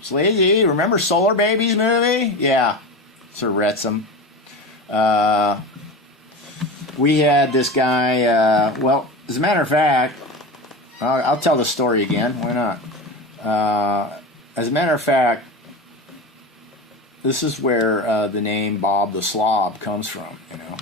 Sleazy, remember Solar Babies movie? Yeah, Sir Wrexham. We had this guy, well, as a matter of fact, I'll tell the story again. Why not? As a matter of fact, this is where the name Bob the Slob comes from, you know.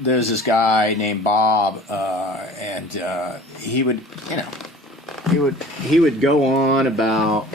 There's this guy named Bob, and he would, you know, he would go on about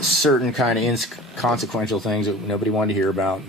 certain kind of inconsequential things that nobody wanted to hear about.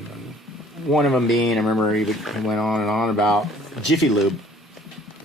One of them being, I remember he went on and on about Jiffy Lube.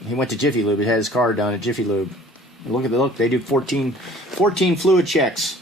He went to Jiffy Lube. He had his car done at Jiffy Lube. And look, they do 14 fluid checks.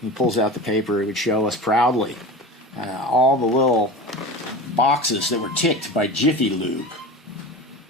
He pulls out the paper. He would show us proudly all the little boxes that were ticked by Jiffy Lube.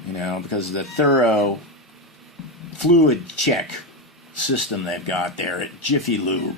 You know, because of the thorough fluid check system they've got there at Jiffy Lube.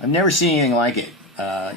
I've never seen anything like it.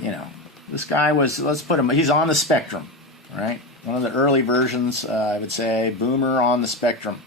You know, this guy was, let's put him, he's on the spectrum, right? One of the early versions, I would say, boomer on the spectrum.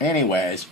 Anyways.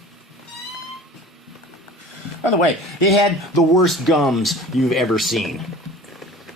By the way, he had the worst gums you've ever seen.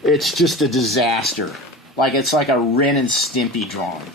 It's just a disaster. Like, it's like a Ren and Stimpy drawing.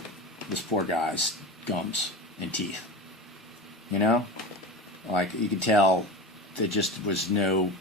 This poor guy's gums and teeth. You know? Like, you could tell there just was no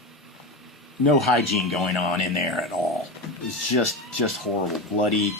hygiene going on in there at all. It's just horrible. Bloody,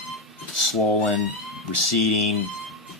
swollen, receding.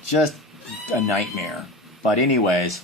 Just a nightmare. But anyways,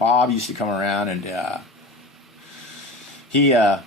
Bob used to come around and he the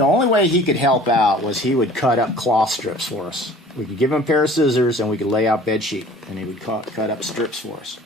only way he could help out was he would cut up cloth strips for us. We could give him a pair of scissors and we could lay out bed sheet, and he would cut up strips for us.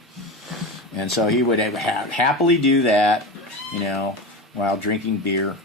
And so he would happily do that, you know, while drinking beer,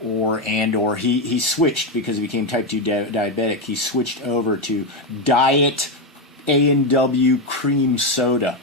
or he switched because he became type 2 diabetic. He switched over to Diet A&W cream soda.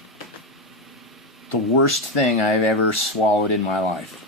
The worst thing I've ever swallowed in my life,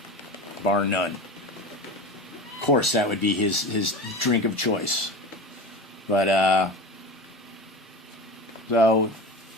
bar none. Of course, that would be his drink of choice. But so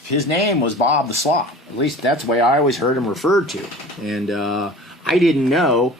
his name was Bob the Slob. At least that's the way I always heard him referred to. And I didn't know.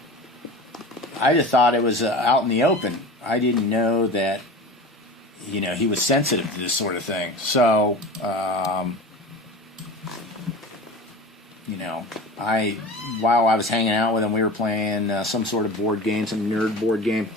I just thought it was out in the open. I didn't know that, you know, he was sensitive to this sort of thing. So, you know, while I was hanging out with him, we were playing some sort of board game, some nerd board game.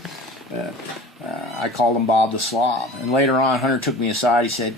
I called him Bob the Slob. And later on, Hunter took me aside. He said,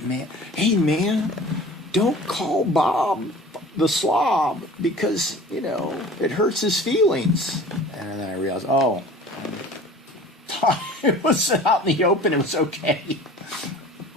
hey, man, don't call Bob the Slob because, you know, it hurts his feelings. And then I realized, oh, it was out in the open. It was okay.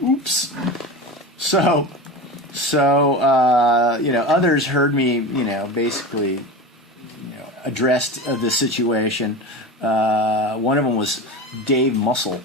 Oops. So, you know, others heard me, you know, basically, you know, addressed the situation. One of them was Dave Muscle.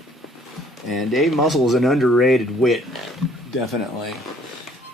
And Dave Muscle is an underrated wit, definitely.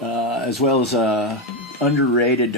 As well as a underrated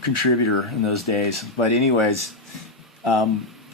contributor in those days. But anyways,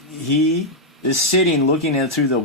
he is sitting looking in through the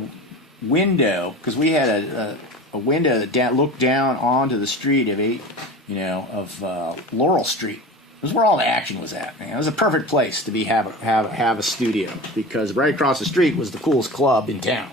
window, because we had a window that looked down onto the street of Laurel Street. This is where all the action was at, man. It was a perfect place to have a studio, because right across the street was the coolest club in town.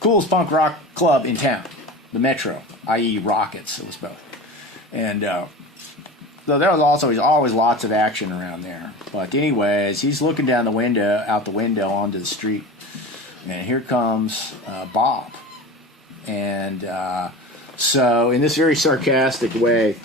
Coolest punk rock club in town. The Metro, i.e. Rockets, it was both. And so there was always lots of action around there. But anyways, he's looking out the window onto the street. And here comes Bob. And so in this very sarcastic way,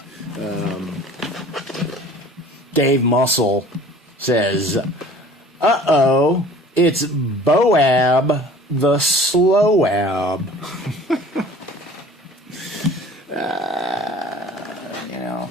Dave Muscle says, "Uh-oh, it's Bohab the Slowab." You know,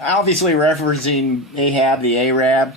obviously referencing Ahab the Arab,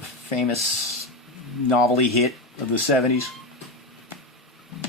famous novelty hit of the 70s.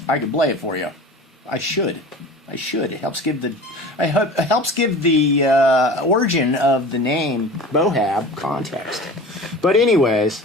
I could play it for you. I should. It helps give the origin of the name Bohab context. But anyways,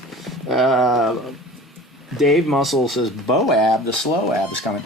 Dave Muscle says, Bohab, the slow ab, is coming.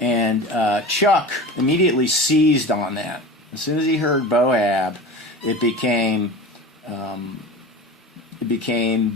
And Chuck immediately seized on that. As soon as he heard Bohab, it became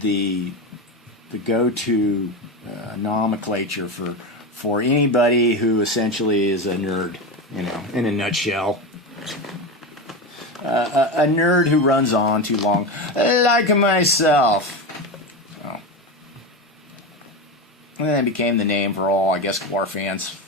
the go-to nomenclature for anybody who essentially is a nerd, in a nutshell. A nerd who runs on too long, like myself. So, and that became the name for all, I guess, war fans.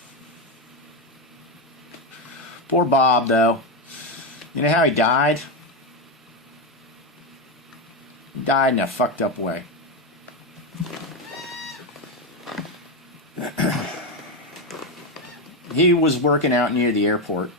Poor Bob, though. You know how he died? He died in a fucked up way. He was working out near the airport,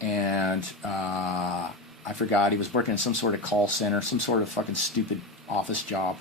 and I forgot, he was working in some sort of call center, some sort of fucking stupid office job.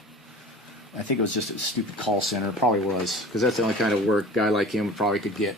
I think it was just a stupid call center. It probably was, because that's the only kind of work a guy like him probably could get.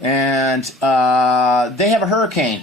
And they have a hurricane.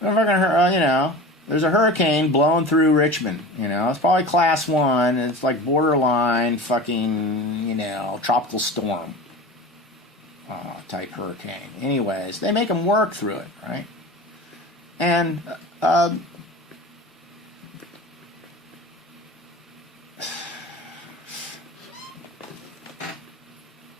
There's a hurricane blowing through Richmond. It's probably class 1. It's like borderline fucking, tropical storm type hurricane. Anyways, they make them work through it, right? And well,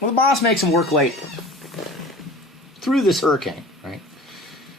the boss makes them work late through this hurricane, right?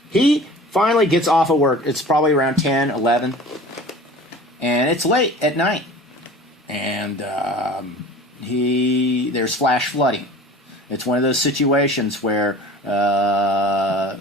He finally gets off of work. It's probably around 10, 11, and it's late at night. And there's flash flooding. It's one of those situations where, the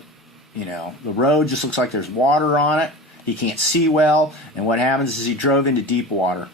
road just looks like there's water on it. He can't see well, and what happens is he drove into deep water.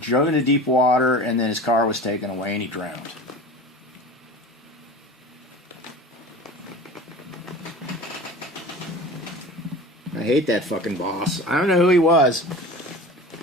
And then his car was taken away, and he drowned. I hate that fucking boss. I don't know who he was,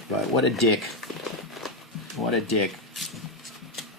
but what a dick. What a dick.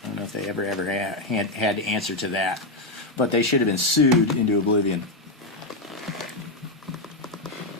I don't know if they ever had to answer to that, but they should have been sued into oblivion.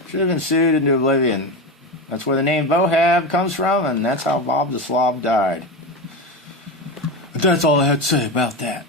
Should have been sued into oblivion. That's where the name Bohab comes from, and that's how Bob the Slob died. But that's all I had to say about that.